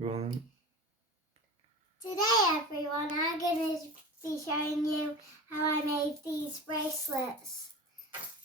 everyone. Today, everyone, I'm going to be showing you how I made these bracelets.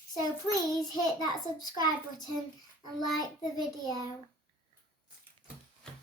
So please hit that subscribe button and like the video.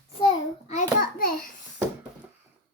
So I got this,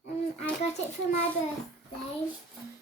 and I got it for my birthday,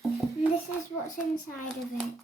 and this is what's inside of it.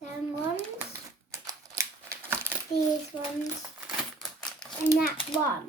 Them ones, these ones, and that one.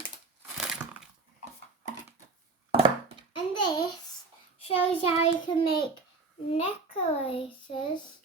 And this shows you how you can make necklaces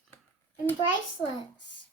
and bracelets.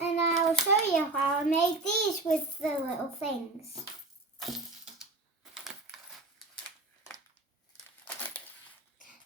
And I'll show you how I made these with the little things.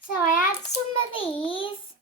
So I had some of these.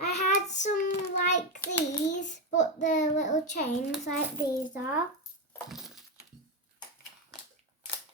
I had some like these, but the little chains like these are.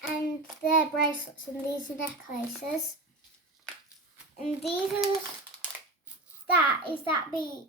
And they're bracelets and these are necklaces. And these are, that bead,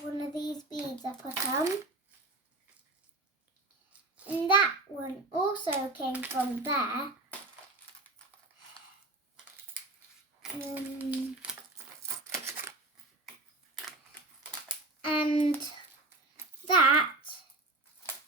one of these beads I put on. And that one also came from there.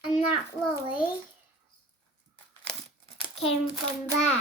And that lolly came from there.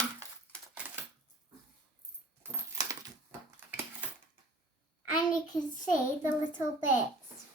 And you can see the little bits.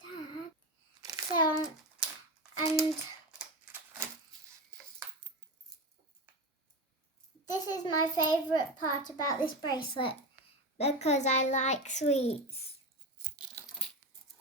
Dad. So, and this is my favourite part about this bracelet because I like sweets.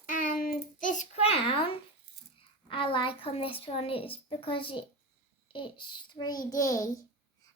And this crown I like on this one is because it's 3D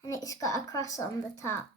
and it's got a cross on the top.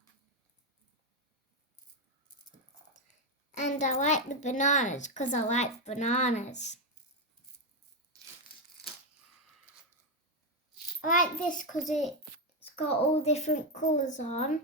And I like the bananas because I like bananas. I like this because it's got all different colours on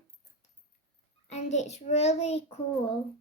and it's really cool.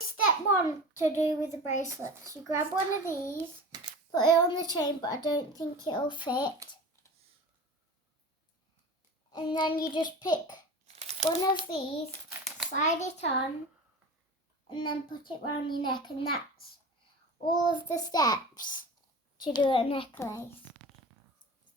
Step 1 to do with the bracelets. You grab one of these, put it on the chain, but I don't think it'll fit. And then you just pick one of these, slide it on, and then put it around your neck, and that's all of the steps to do a necklace.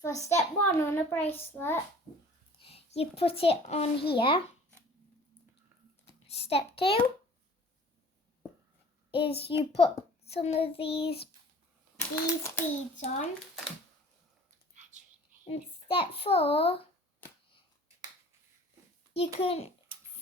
For step 1 on a bracelet, you put it on here. Step 2 is you put some of these beads on. And step 4,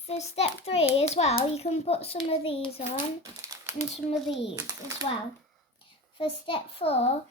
for step 3 as well, you can put some of these on and some of these as well. For step 4,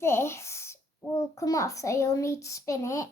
this will come off, so you'll need to spin it.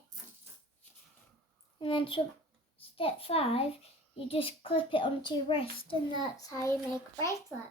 And then to step 5, you just clip it onto your wrist, and that's how you make a bracelet.